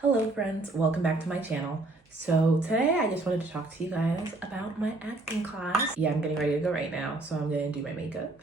Hello friends, welcome back to my channel. So today I just wanted to talk to you guys about my acting class. Yeah, I'm getting ready to go right now, so I'm gonna do my makeup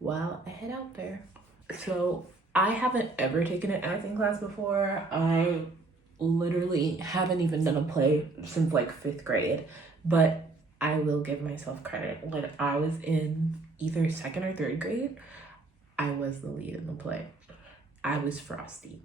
while I head out there. So I haven't ever taken an acting class before. I literally haven't even done a play since like 5th grade, but I will give myself credit. When I was in either 2nd or 3rd grade, I was the lead in the play. I was Frosty.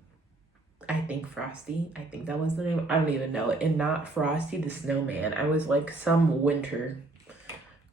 I think Frosty. I think that was the name. I don't even know. And not Frosty the Snowman. I was like some winter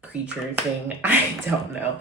creature thing. I don't know.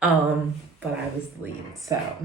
But I was the lead. So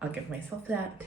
I'll give myself that.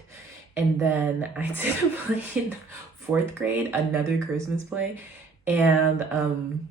And then I did a play in 4th grade, another Christmas play. And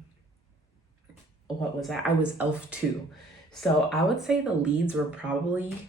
what was that? I was Elf 2. So I would say the leads were probably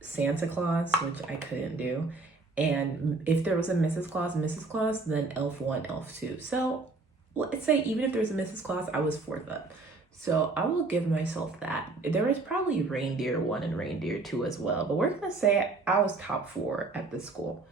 Santa Claus, which I couldn't do. And if there was a Mrs. Claus, then Elf 1, Elf 2. So let's say even if there was a Mrs. Claus, I was 4th up. So I will give myself that. There was probably Reindeer 1 and Reindeer 2 as well. But we're going to say I was top 4 at the school.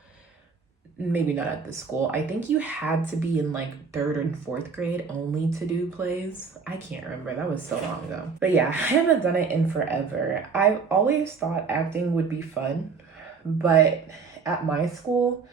Maybe not at the school. I think you had to be in like 3rd and 4th grade only to do plays. I can't remember. That was so long ago. But yeah, I haven't done it in forever. I've always thought acting would be fun. But at my school,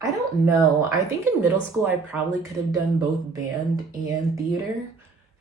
I don't know. I think in middle school, I probably could have done both band and theater.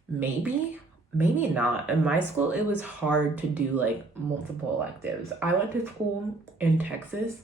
Maybe not. In my school, it was hard to do like multiple electives. I went to school in Texas,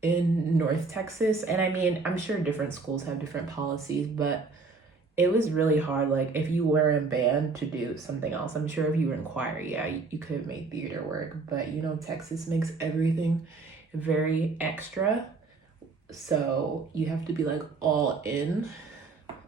in North Texas. And I mean, I'm sure different schools have different policies, but it was really hard. Like if you were in band to do something else, I'm sure if you were in choir, yeah, you could have made theater work. But you know, Texas makes everything very extra. So you have to be like all in.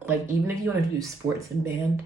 Like even if you wanted to do sports and band,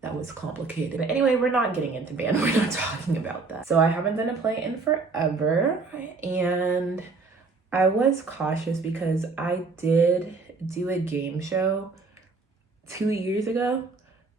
that was complicated. But anyway, we're not getting into band. We're not talking about that. So I haven't done a play in forever. And I was cautious because I did do a game show 2 years ago.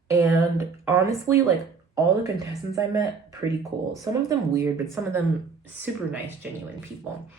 And honestly, like all the contestants I met, pretty cool. Some of them weird, but some of them super nice, genuine people.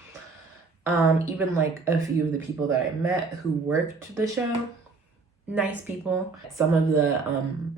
Even like a few of the people that I met who worked the show, nice people. Some of the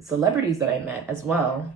celebrities that I met as well,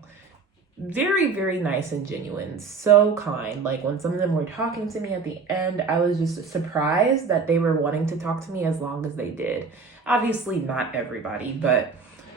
very, very nice and genuine, so kind. Like when some of them were talking to me at the end, I was just surprised that they were wanting to talk to me as long as they did. Obviously not everybody, but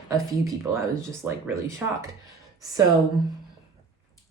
a few people, I was just like really shocked. So,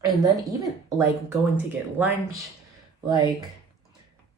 and then even like going to get lunch, like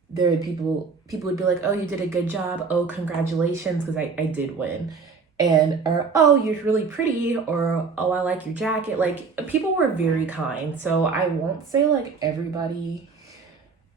there would people would be like, oh, you did a good job. Oh, congratulations, because I did win. And, or, oh, you're really pretty, or, oh, I like your jacket. Like, people were very kind. So I won't say like everybody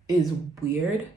is weird.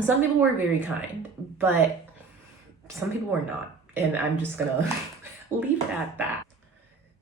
Some people were very kind, but some people were not. And I'm just gonna leave it at that.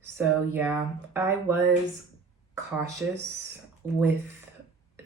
So yeah, I was cautious with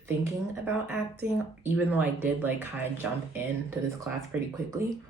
thinking about acting, even though I did like kind of jump into this class pretty quickly.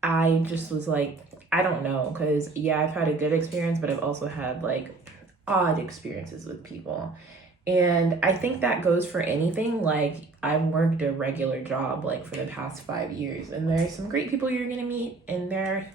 I just was like, I don't know, because yeah, I've had a good experience, but I've also had like odd experiences with people. And I think that goes for anything. Like I've worked a regular job like for the past 5 years, and there's some great people you're gonna meet, and they're,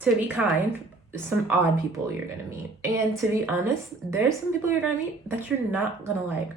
to be kind, some odd people you're gonna meet. And to be honest, there's some people you're gonna meet that you're not gonna like.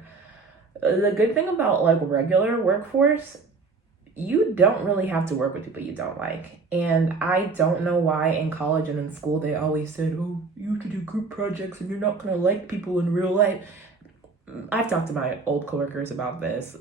The good thing about like regular workforce, you don't really have to work with people you don't like. And I don't know why in college and in school they always said, oh, you have to do group projects and you're not gonna like people in real life. I've talked to my old coworkers about this.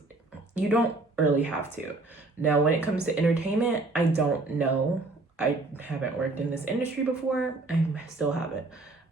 You don't really have to. Now, when it comes to entertainment, I don't know. I haven't worked in this industry before. I still haven't.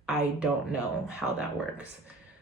I don't know how that works.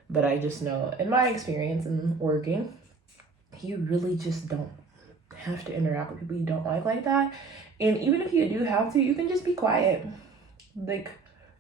But I just know in my experience in working, you really just don't have to interact with people you don't like that. And even if you do have to, you can just be quiet. Like,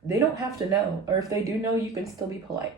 they don't have to know. Or if they do know, you can still be polite.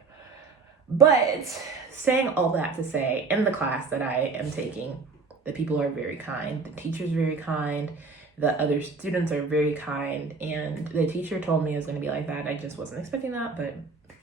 But saying all that to say, in the class that I am taking, the people are very kind. The teacher's very kind. The other students are very kind. And the teacher told me it was going to be like that. I just wasn't expecting that, but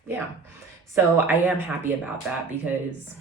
yeah. So I am happy about that because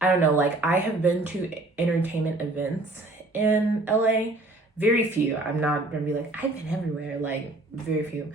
I don't know, like I have been to entertainment events in LA, very few. I'm not gonna be like, I've been everywhere, like very few.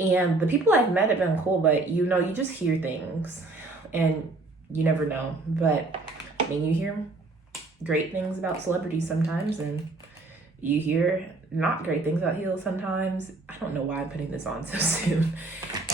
And the people I've met have been cool, but you know, you just hear things and you never know. But I mean, you hear great things about celebrities sometimes, and you hear not great things about heels sometimes. I don't know why I'm putting this on so soon.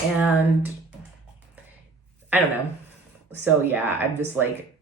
And I don't know. So yeah, I'm just like,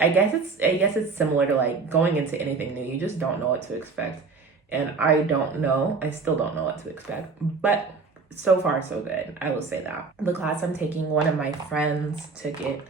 I guess it's similar to like going into anything new. You just don't know what to expect. And I still don't know what to expect. But so far so good. I will say that. The class I'm taking, one of my friends took it,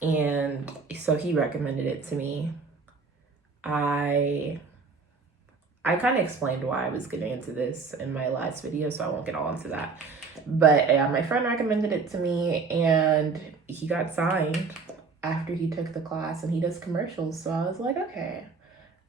and so he recommended it to me. I kind of explained why I was getting into this in my last video, so I won't get all into that. But yeah, my friend recommended it to me, and he got signed after he took the class, and he does commercials. So I was like, okay,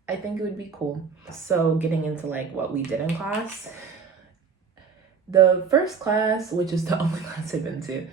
I think it would be cool. So getting into like what we did in class, the first class, which is the only class I've been to,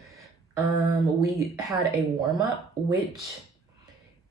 we had a warm-up, which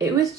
it was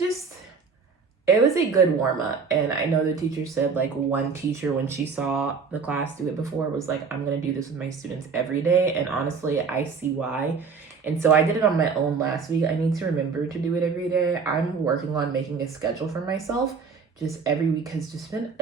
a good warm-up. And I know the teacher said, like, one teacher, when she saw the class do it before, was like, I'm gonna do this with my students every day. And honestly, I see why. And so I did it on my own last week. I need to remember to do it every day. I'm working on making a schedule for myself. Just every week has just been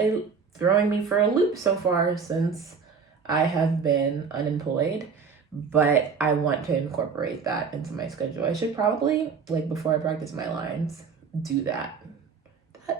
throwing me for a loop so far since I have been unemployed. But I want to incorporate that into my schedule. I should probably, like, before I practice my lines, do that.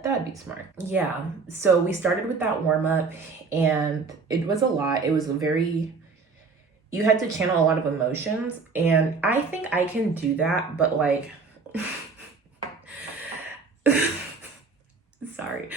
That'd be smart. Yeah, so we started with that warm-up, and it was a lot. It was you had to channel a lot of emotions, and I think I can do that, but like, sorry.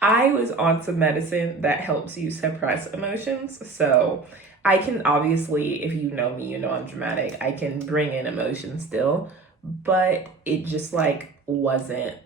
I was on some medicine that helps you suppress emotions, so I can obviously, if you know me, you know I'm dramatic. I can bring in emotion still, but it just like wasn't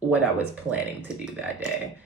what I was planning to do that day.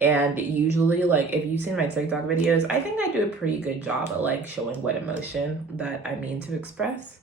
And usually, like, if you've seen my TikTok videos, I think I do a pretty good job at like showing what emotion that I mean to express.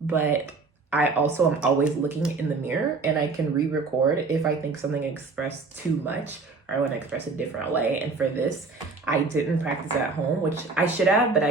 But I also am always looking in the mirror, and I can re-record if I think something expressed too much or I want to express a different way. And for this, I didn't practice at home, which I should have, but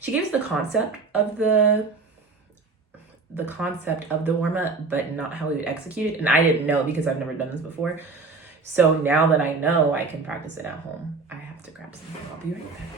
she gave us the concept of the warm-up, but not how we would execute it. And I didn't know because I've never done this before. So now that I know, I can practice it at home. I have to grab something. I'll be right back.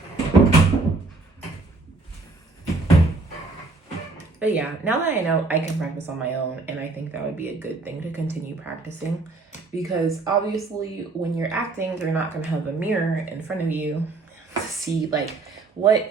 But yeah, now that I know, I can practice on my own. And I think that would be a good thing to continue practicing. Because obviously, when you're acting, you're not going to have a mirror in front of you to see like what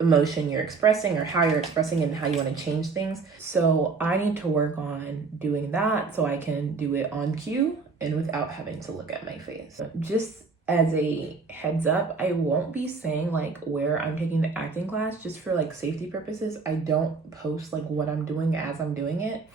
emotion you're expressing or how you're expressing it and how you want to change things. So I need to work on doing that so I can do it on cue and without having to look at my face. Just as a heads up, I won't be saying like where I'm taking the acting class, just for like safety purposes. I don't post like what I'm doing as I'm doing it.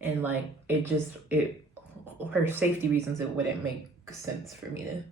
And like for safety reasons, it wouldn't make sense for me to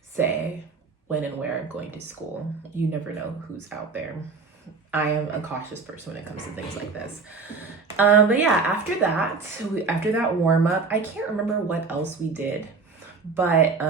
say when and where I'm going to school. You never know who's out there. I am a cautious person when it comes to things like this. But yeah, after that warm up, I can't remember what else we did, but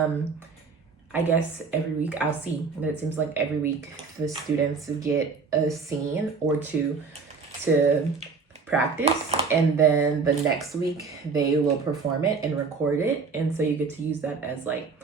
I guess every week I'll see. But it seems like every week the students get a scene or two to practice, and then the next week they will perform it and record it, and so you get to use that as like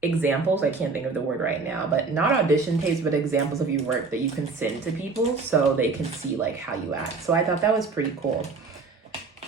examples. I can't think of the word right now, but not audition tapes, but examples of your work that you can send to people so they can see like how you act. So I thought that was pretty cool.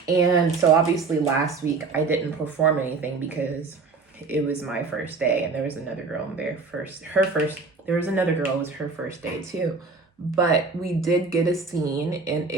And so obviously last week I didn't perform anything because it was my first day, and there was another girl there there was another girl, it was her first day too. But we did get a scene, and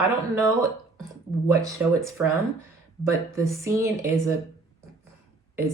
I don't know what show it's from, but the scene is a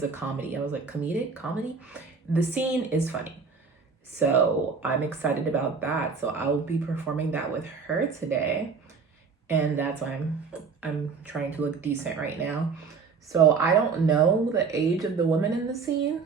comedy. I was like, comedy? The scene is funny. So I'm excited about that. So I will be performing that with her today. And that's why I'm trying to look decent right now. So I don't know the age of the woman in the scene.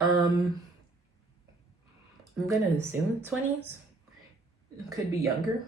I'm gonna assume 20s. Could be younger.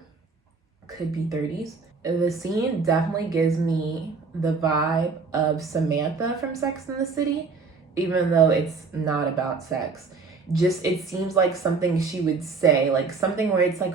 Could be 30s. The scene definitely gives me the vibe of Samantha from Sex and the City, even though it's not about sex. Just, it seems like something she would say, like something where it's like,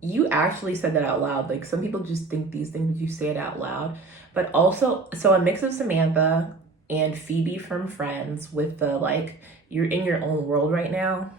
you actually said that out loud. Like, some people just think these things, but you say it out loud. But also, so a mix of Samantha and Phoebe from Friends with the, like, you're in your own world right now.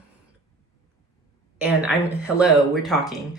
And hello, we're talking.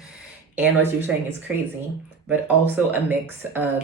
And what you're saying is crazy. But also a mix of,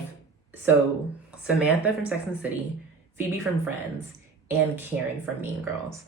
so Samantha from Sex and the City, Phoebe from Friends, and Karen from Mean Girls.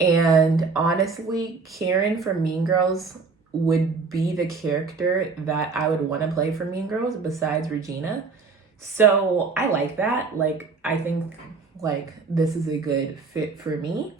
And honestly, Karen from Mean Girls would be the character that I would want to play for Mean Girls besides Regina. So I like that. Like, I think like this is a good fit for me.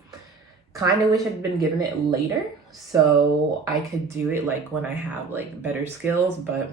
Kind of wish I'd been given it later so I could do it like when I have like better skills, but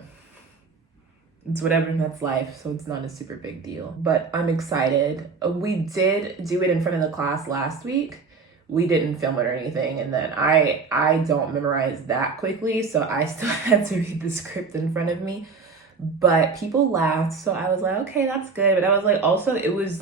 it's whatever, that's life, so it's not a super big deal. But I'm excited. We did do it in front of the class last week. We didn't film it or anything, and then I don't memorize that quickly, so I still had to read the script in front of me. But people laughed, so I was like, okay, that's good. But I was like, also, it was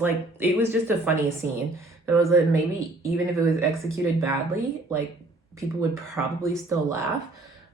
just a funny scene. It was like, maybe even if it was executed badly, like, people would probably still laugh.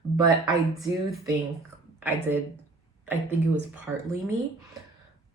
But I do think I think it was partly me.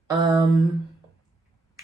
And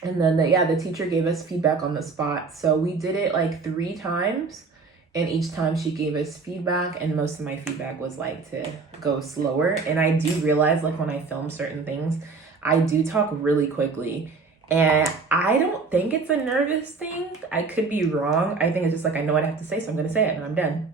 then the teacher gave us feedback on the spot. So we did it like 3 times, and each time she gave us feedback, and most of my feedback was like to go slower. And I do realize, like, when I film certain things, I do talk really quickly. And I don't think it's a nervous thing. I could be wrong. I think it's just like, I know what I have to say, so I'm gonna say it and I'm done.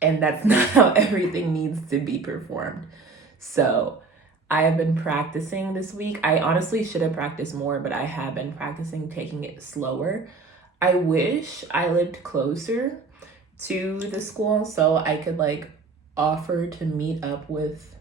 And that's not how everything needs to be performed. So I have been practicing this week. I honestly should have practiced more, but I have been practicing taking it slower. I wish I lived closer to the school so I could like offer to meet up with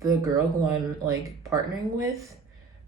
the girl who I'm like partnering with.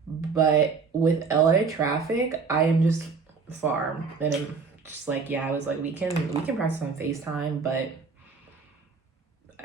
But with LA traffic, I am just far. And I'm just like, I was like, we can practice on FaceTime, but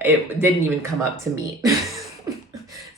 it didn't even come up to meet.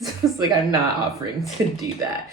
So it's like, I'm not offering to do that.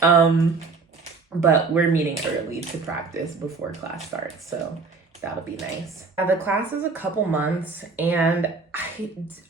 But we're meeting early to practice before class starts, so that'll be nice. The class is a couple months, and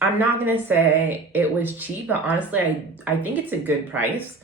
I'm not gonna say it was cheap, but honestly, I think it's a good price.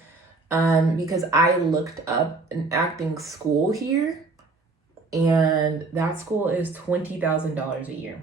Because I looked up an acting school here, and that school is $20,000 a year.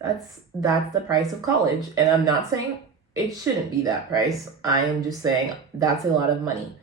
That's the price of college, and I'm not saying it shouldn't be that price. I am just saying that's a lot of money.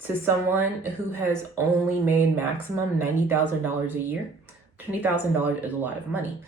To someone who has only made maximum $90,000 a year, $20,000 is a lot of money.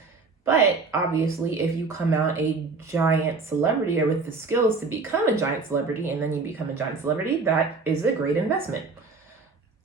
But obviously, if you come out a giant celebrity or with the skills to become a giant celebrity and then you become a giant celebrity, that is a great investment.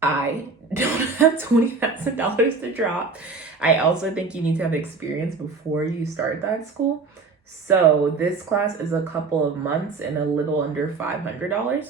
I don't have $20,000 to drop. I also think you need to have experience before you start that school. So this class is a couple of months and a little under $500.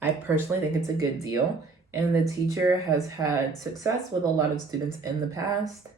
I personally think it's a good deal. And the teacher has had success with a lot of students in the past.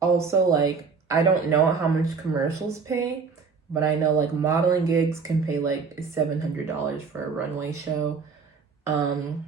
Also, like, I don't know how much commercials pay, but I know like modeling gigs can pay like $700 for a runway show. UGC,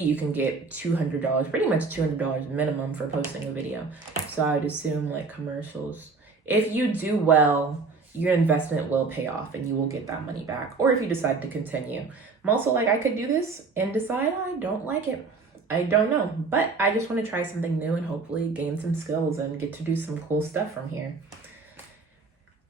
you can get $200, pretty much $200 minimum for posting a video. So I would assume like commercials, if you do well, your investment will pay off and you will get that money back. Or if you decide to continue. I'm also like, I could do this and decide I don't like it. I don't know, but I just want to try something new and hopefully gain some skills and get to do some cool stuff from here.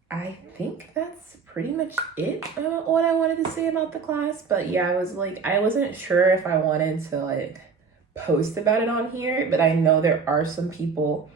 I think that's pretty much it about what I wanted to say about the class. But yeah, I wasn't sure if I wanted to like post about it on here, but I know there are some people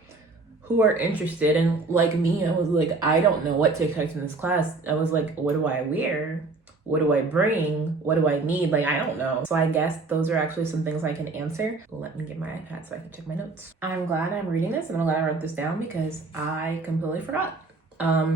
who are interested, and like me, I was like, I don't know what to expect in this class. I was like, what do I wear? What do I bring? What do I need? Like, I don't know. So I guess those are actually some things I can answer. Let me get my iPad so I can check my notes. I'm glad I'm reading this, and I'm glad I wrote this down because I completely forgot.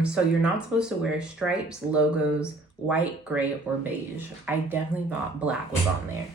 So you're not supposed to wear stripes, logos, white, gray, or beige. I definitely thought black was on there.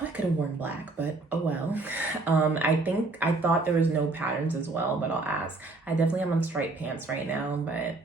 I could have worn black, but oh well. I thought there was no patterns as well, but I'll ask. I definitely am on striped pants right now, but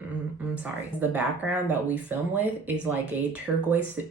I'm sorry. The background that we film with is like a turquoise-ish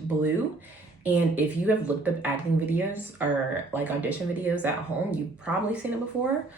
blue. And if you have looked up acting videos or like audition videos at home, you've probably seen it before.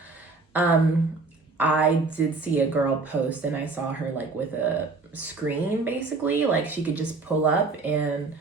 I did see a girl post and I saw her like with a screen basically, like she could just pull up and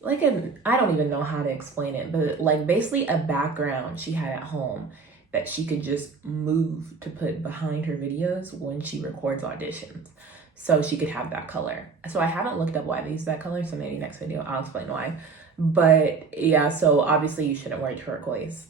like I don't even know how to explain it, but like basically a background she had at home that she could just move to put behind her videos when she records auditions. So she could have that color. So I haven't looked up why they use that color, so maybe next video I'll explain why. But yeah, so obviously you shouldn't wear turquoise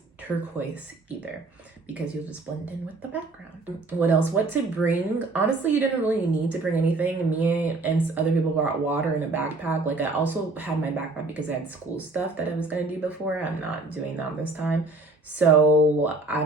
either, because you'll just blend in with the background. What else? What to bring? Honestly, you didn't really need to bring anything. Me and other people brought water and a backpack. Like I also had my backpack because I had school stuff that I was gonna do before. I'm not doing that this time. So I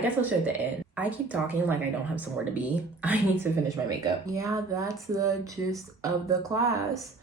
guess I'll show at the end. I keep talking like I don't have somewhere to be. I need to finish my makeup. Yeah, that's the gist of the class.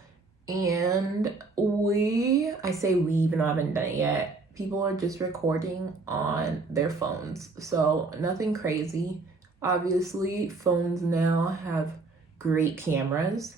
And I say we, even though I haven't done it yet, people are just recording on their phones. So nothing crazy. Obviously, phones now have great cameras.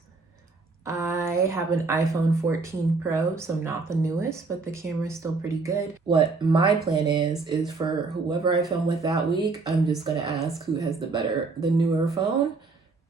I have an iPhone 14 Pro, so not the newest, but the camera is still pretty good. What my plan is for whoever I film with that week, I'm just gonna ask who has the newer phone,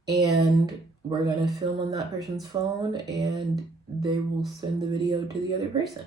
and we're gonna film on that person's phone and they will send the video to the other person.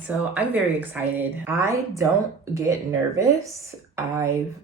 So I'm very excited. I don't get nervous. I've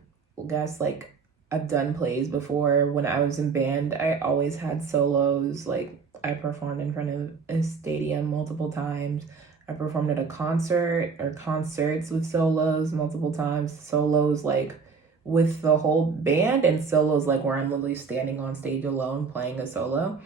done plays before. When I was in band, I always had solos. Like I performed in front of a stadium multiple times. I performed at a concert or concerts with solos multiple times. Solos like with the whole band, and solos like where I'm literally standing on stage alone playing a solo.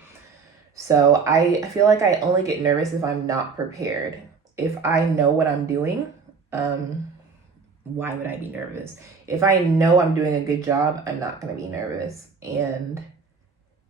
So I feel like I only get nervous if I'm not prepared. If I know what I'm doing, why would I be nervous? If I know I'm doing a good job, I'm not going to be nervous. And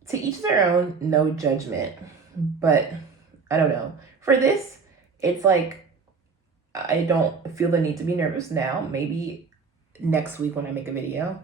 to each their own, no judgment. But I don't know. For this, it's like I don't feel the need to be nervous now. Maybe next week when I make a video,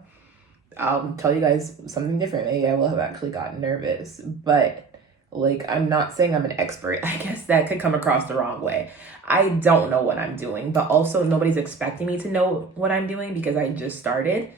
I'll tell you guys something different. Maybe I will have actually gotten nervous. But like, I'm not saying I'm an expert. I guess that could come across the wrong way. I don't know what I'm doing, but also nobody's expecting me to know what I'm doing because I just started.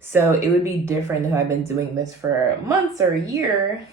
So it would be different if I've been doing this for months or a year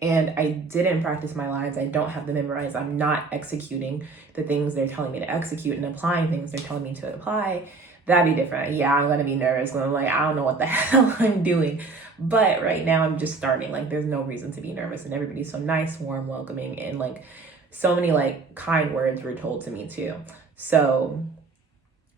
and I didn't practice my lines. I don't have them memorized. I'm not executing the things they're telling me to execute and applying things they're telling me to apply. That'd be different. Yeah, I'm gonna be nervous when I'm like, I don't know what the hell I'm doing. But right now I'm just starting. Like there's no reason to be nervous, and everybody's so nice, warm, welcoming, and like so many like kind words were told to me too. So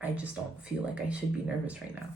I just don't feel like I should be nervous right now.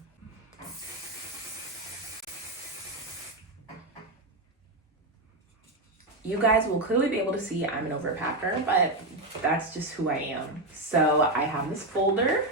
You guys will clearly be able to see I'm an overpacker, but that's just who I am. So I have this folder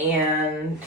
and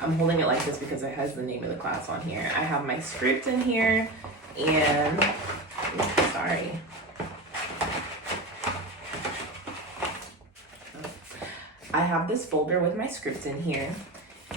I'm holding it like this because it has the name of the class on here. I have my script in here and, sorry. I have this folder with my script in here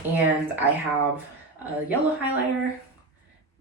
and I have a yellow highlighter,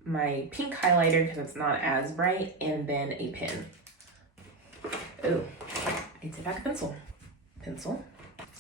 my pink highlighter because it's not as bright, and then a pen. Oh, I take back a pencil.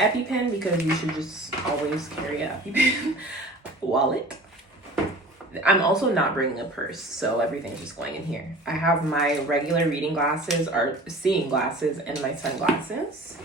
EpiPen because you should just always carry an EpiPen. Wallet. I'm also not bringing a purse, so everything's just going in here. I have my regular reading glasses or seeing glasses and my sunglasses.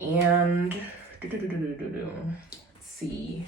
And let's see.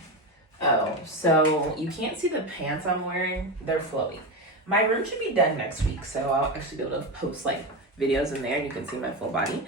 Oh, so you can't see the pants I'm wearing. They're flowy. My room should be done next week, so I'll actually be able to post like videos in there and you can see my full body.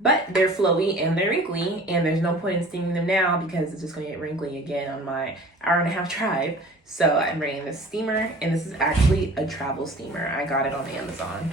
But they're flowy and they're wrinkly, and there's no point in steaming them now because it's just gonna get wrinkly again on my hour-and-a-half drive. So I'm bringing this steamer, and this is actually a travel steamer. I got it on Amazon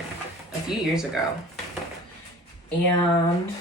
a few years ago. And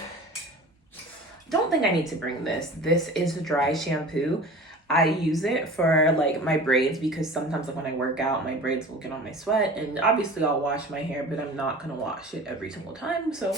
don't think I need to bring this. This is a dry shampoo. I use it for like my braids because sometimes like when I work out, my braids will get on my sweat, and obviously I'll wash my hair, but I'm not gonna wash it every single time. So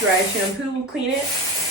dry shampoo will clean it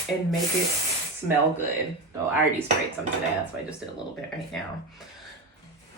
and make it smell good. Oh, I already sprayed some today. That's why I just did a little bit right now.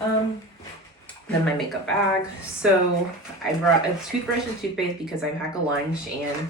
Then my makeup bag. So I brought a toothbrush and toothpaste because I pack a lunch and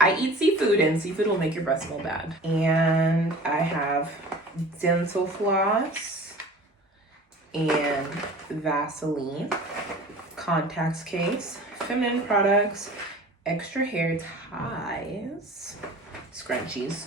I eat seafood, and seafood will make your breath smell bad. And I have dental floss and Vaseline, contacts case, feminine products, extra hair ties, scrunchies,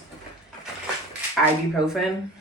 ibuprofen,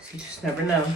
so you just never know.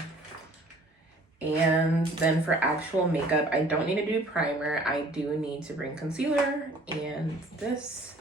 And then for actual makeup, I don't need to do primer. I do need to bring concealer and this.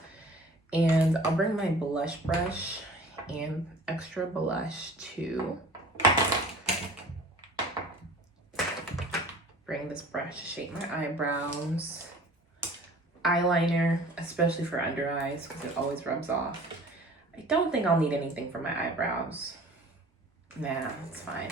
And I'll bring my blush brush and extra blush too. Bring this brush to shape my eyebrows. Eyeliner, especially for under eyes, because it always rubs off. I don't think I'll need anything for my eyebrows. Nah, it's fine.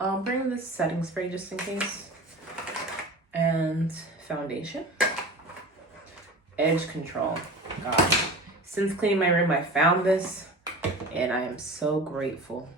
I'll bring this setting spray just in case. And foundation. Edge control. God. Since cleaning my room, I found this and I am so grateful.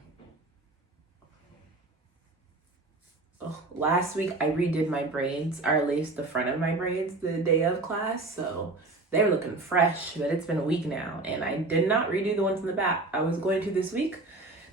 Oh, last week I redid my braids, or at least the front of my braids, the day of class, so they're looking fresh, but it's been a week now and I did not redo the ones in the back. I was going to this week,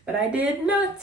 but I did not.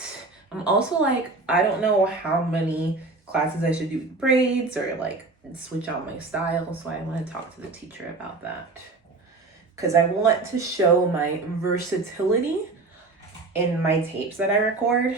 I'm also like, I don't know how many classes I should do with braids or like switch out my style, so I want to talk to the teacher about that because I want to show my versatility in my tapes that I record,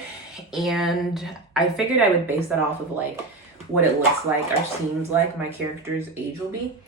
and I figured I would base that off of like what it looks like or seems like my character's age will be.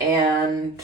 And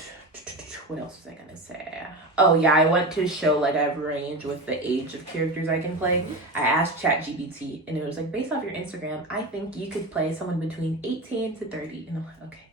what else was I gonna say? Oh yeah, I want to show like I have range with the age of characters I can play. I asked ChatGPT and it was like, based off your Instagram, I think you could play someone between 18 to 30. And I'm like, okay,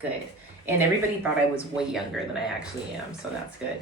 good. And everybody thought I was way younger than I actually am, so that's good.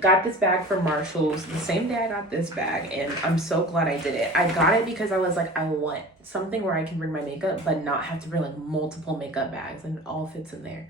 Got this bag from Marshall's the same day I got this bag, and I'm so glad I did it. I got it because I was like, I want something where I can bring my makeup but not have to bring like multiple makeup bags, and it all fits in there.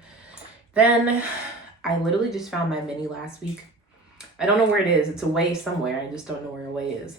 Then I literally just found my mini last week. I don't know where it is. It's away somewhere. I just don't know where away is.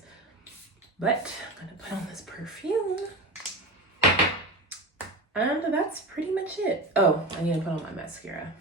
But I'm gonna put on this perfume. And that's pretty much it. Oh, I need to put on my mascara.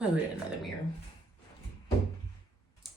I'll get another mirror.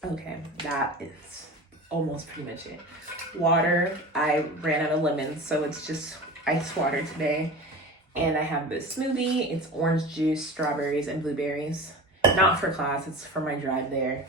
Okay, that is almost pretty much it. Water, I ran out of lemons, so it's just ice water today. And I have this smoothie. It's orange juice, strawberries, and blueberries. Not for class, it's for my drive there.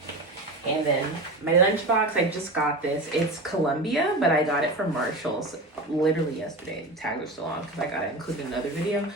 And then my lunchbox, I just got this. It's Columbia, but I got it from Marshall's literally yesterday. The tags are still on because I got it included in another video.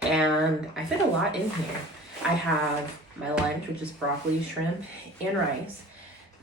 And I fit a lot in here. I have my lunch, which is broccoli, shrimp, and rice,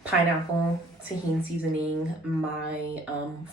pineapple, tahini seasoning, my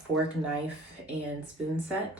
fork, knife, and spoon set,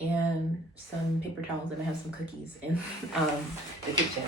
and some paper towels, and I have some cookies in the kitchen.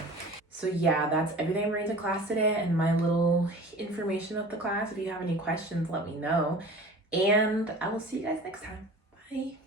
So yeah, that's everything I'm bringing to class today and my little information of the class. If you have any questions, let me know. And I will see you guys next time. Bye.